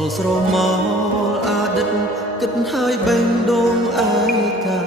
ល់ស្រមោលអតីតគិតហើយបេងដូងឯកា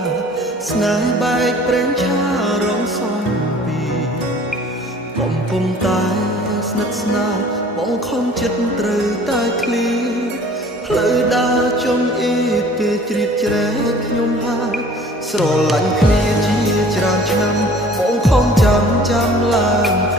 ស្នេហ៍បែកប្រេងឆារងសំពីកំពុងតែស្និទ្ធស្នាលបងខំចិត្តត្រូវតែឃ្លីផ្លូវដើរចុងអ៊ីគេជ្រៀបជ្រែកខ្ញុំហើយស្រឡាញ់គ្នាជាច្រើនឆ្នាំបងខំចាំឡើងខ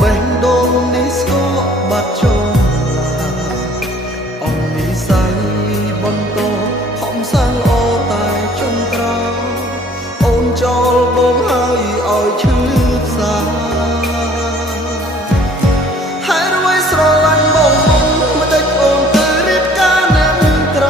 បេះដូងនេះស្គាល់បាត់ចុងអង្គនិស័យបន្តខំសាងល្អតែចុងក្រោយអូនចោលបងហើយឲ្យឈឺផ្សាហើយរวยស្រឡាញ់បងមិនដេចអូនទៅរៀបការនឹងក្រ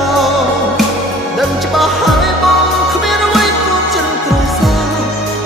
ដឹងច្បាស់ហើយបងគ្មានអ្វីព្រោះចិនគ្រួសារ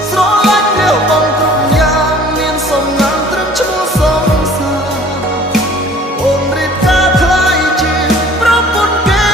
ស្រឡាញ់នេះបងគ្រប់យ៉ាងមានសំណាងត្រឹមឈ្មោះសងសាអូនរៀបការខ្លាយជាប្រពន្ធគេ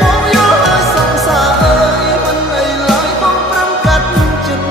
បងយល់ហើយសងសារអើយមិនអីឡើយបងប្រំកាត់ចិត្ត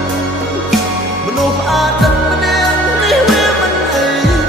មនុស្សអាទិត្យម្នាក់នេះវាមិនអី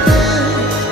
ទេ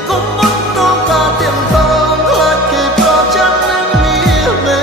កុំមកតកាទៀមតងខ្លាចគេប្រចាំនឹងមានមេ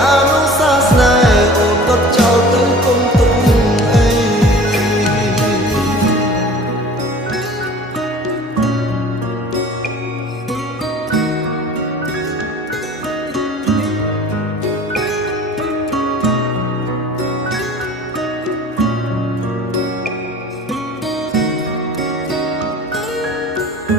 អនុសាសនាអូនក៏ចោលទៅគុំទុំអី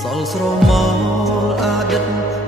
សល់ស្រមោលអតីត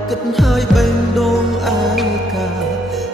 គិតហើយបេងដូងឯកា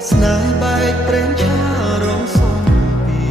ស្នេហ៍បែកប្រេងឆារងសំពី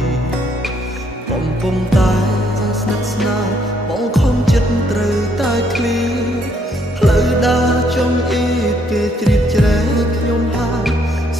កំពុងតែស្និទ្ធស្នាលបងខំចិត្តត្រូវតែឃ្លីផ្លូវដើរចុងអ៊ីគេជ្រៀបជ្រែកខ្ញុំហើយ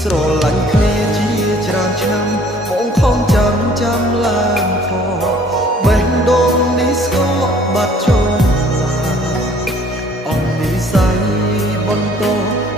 ស្រឡាញ់គ្នាជាច្រើនឆ្នាំបងខំចាំឡើងខបេះដូងនេះស្គាល់បាត់ចុងអង្គនិស័យបន្ត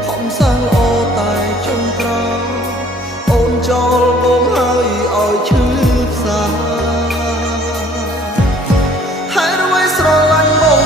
ខំសាងល្អតែចុងក្រោយអូនចោលបងហើយឲ្យឈឺផ្សាហើយរวยស្រឡាញ់បង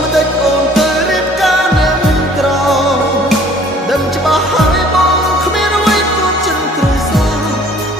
មិនដេចអូនទៅរៀបការនឹងក្រដឹងច្បាស់ហើយបងគ្មានអ្វីព្រោះចិនគ្រួសារ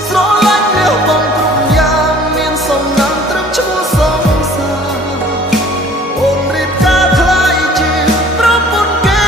ស្រឡាញ់នេះបងគ្រប់យ៉ាងមានសំណាងត្រឹមឈ្មោះសងសាអូនរៀបការខ្លាយជាប្រពន្ធគេ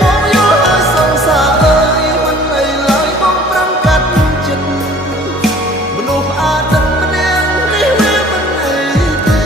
បងយល់ហើយសងសារអើយមិនអីឡើយបងប្រំកាត់ចិត្តមនុស្សអាទិត្យម្នាក់នេះវាមិនអីទេ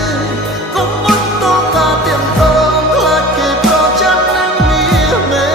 កុំមកតកាទៀមតងខ្លាចគេប្រចាំនឹងមានមេ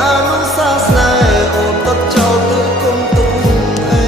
អនុសាសនាអូនក៏ចោលទៅគុំទុំអី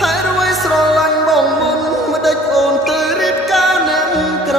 ហើយរวยស្រឡាញ់បងមិនដេចអូនទៅរៀបការនឹងក្រ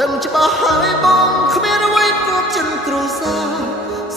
ដឹងច្បាស់ហើយបងគ្មានអ្វីព្រោះចិនគ្រួសារ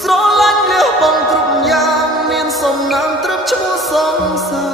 ស្រឡាញ់លះបងគ្រប់យ៉ាងមានសំណាងត្រឹមឈ្មោះសងសា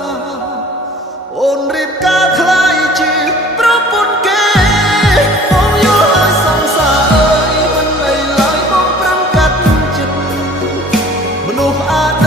អូនរៀបការខ្លាយជាប្រពន្ធគេបងយល់ហើយសងសារអើយមិនអីឡើយបងប្រំកាត់ចិត្តមនុស្សអាទិ